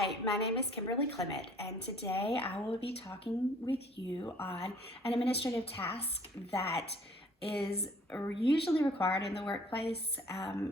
Hi, my name is Kimberly Clement, and today I will be talking with you on an administrative task that is usually required in the workplace.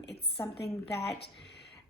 It's something that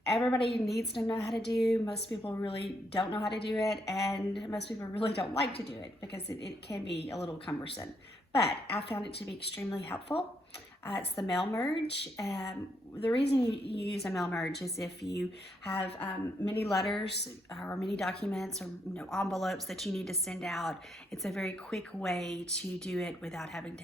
everybody needs to know how to do. Most people really don't know how to do it, and most people really don't like to do it because it can be a little cumbersome. But I found it to be extremely helpful. It's the mail merge. The reason you use a mail merge is if you have many letters or many documents or envelopes that you need to send out. It's a very quick way to do it without having to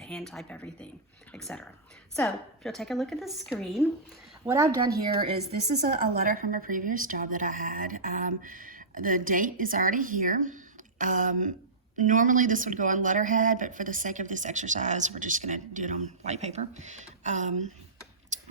hand type everything, etc. So if you'll take a look at the screen, what I've done here is this is a letter from a previous job that I had. The date is already here. Normally this would go on letterhead, but for the sake of this exercise, we're just gonna do it on white paper.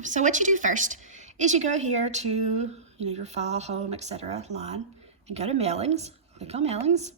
So what you do first is you go here to your file, home, etc. line, and go to mailings, click on mailings,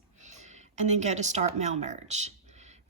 and then go to start mail merge.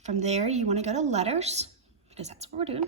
From there, you wanna go to letters, because that's what we're doing,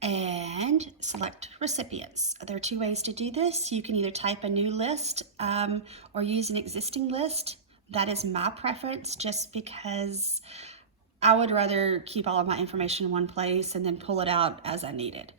and select recipients. There are two ways to do this. You can either type a new list or use an existing list. That is my preference, just because I would rather keep all of my information in one place and then pull it out as I need it.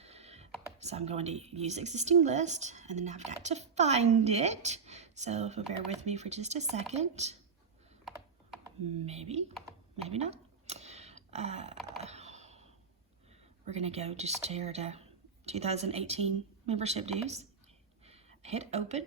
So I'm going to use existing list, and then I've got to find it. So if you'll bear with me for just a second, maybe not. We're gonna go just here to 2018 membership dues, hit open.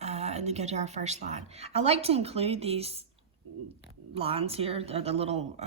And then go to our first line. I like to include these lines here, the little,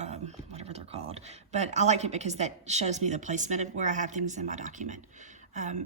whatever they're called, but I like it because that shows me the placement of where I have things in my document.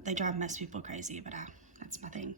They drive most people crazy, but that's my thing.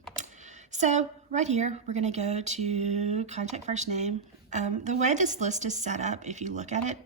So right here, we're gonna go to contact first name. The way this list is set up, if you look at it,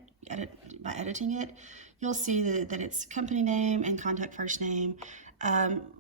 by editing it, you'll see that it's company name and contact first name.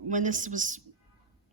When this was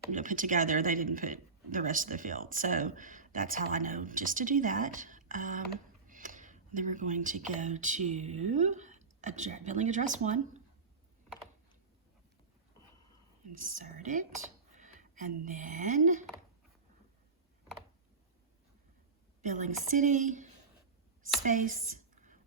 put together, they didn't put the rest of the field, so that's how I know just to do that. Then we're going to go to billing address 1, insert it, and then billing city, space.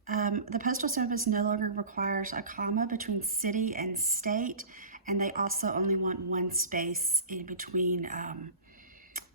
The Postal Service no longer requires a comma between city and state, and they also only want one space in between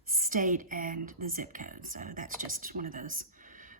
state and the zip code. So that's just one of those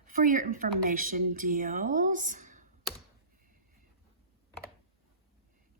for your information deals.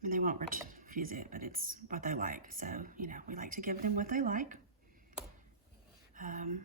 And they won't refuse it, but it's what they like. So, we like to give them what they like. Need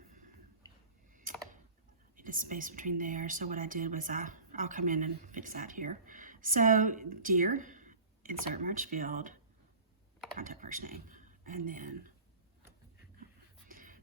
a space between there. So what I did was I'll come in and fix that here. So, dear, insert merge field, contact first name, and then,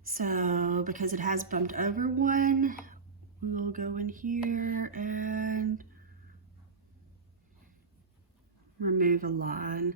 so because it has bumped over one, we'll go in here and remove a line.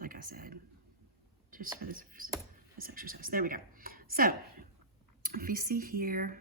Like I said, just for this exercise. There we go. So if you see here,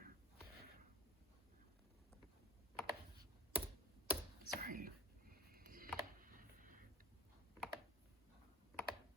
sorry.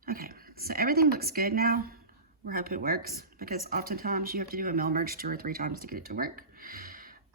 Okay, so everything looks good now. We hope it works, because oftentimes you have to do a mail merge 2 or 3 times to get it to work.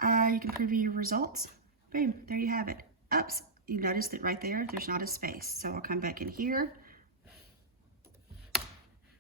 You can preview your results. Boom, there you have it. Oops, you notice that right there, there's not a space. So I'll come back in here,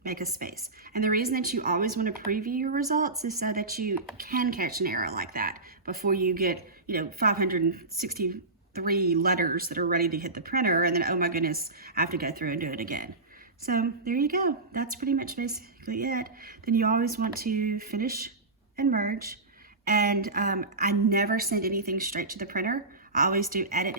make a space. And the reason that you always want to preview your results is so that you can catch an error like that before you get 563 letters that are ready to hit the printer, and then, oh my goodness, I have to go through and do it again. So there you go. That's pretty much basically it. Then you always want to finish and merge. And I never send anything straight to the printer. I always do edit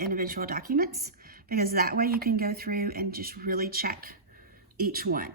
individual documents, because that way you can go through and just really check each one.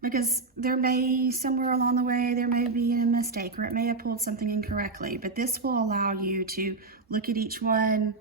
Because there may, somewhere along the way, there may be a mistake, or it may have pulled something incorrectly, but this will allow you to look at each one,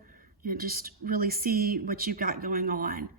just really see what you've got going on.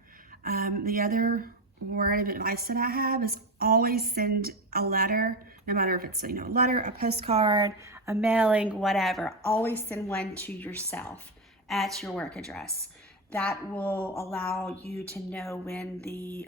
The other word of advice that I have is always send a letter, no matter if it's a letter, a postcard, a mailing, whatever. Always send one to yourself at your work address. that will allow you to know when the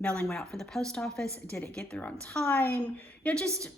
mailing went out from the post office. Did it get there on time? You just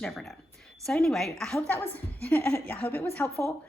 never know. So anyway, I hope that was, I hope it was helpful.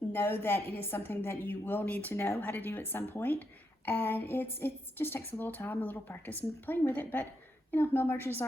Know that it is something that you will need to know how to do at some point, and it's just takes a little time, a little practice, and playing with it. But mail mergers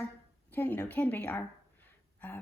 can be our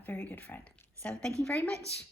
very good friend. So thank you very much.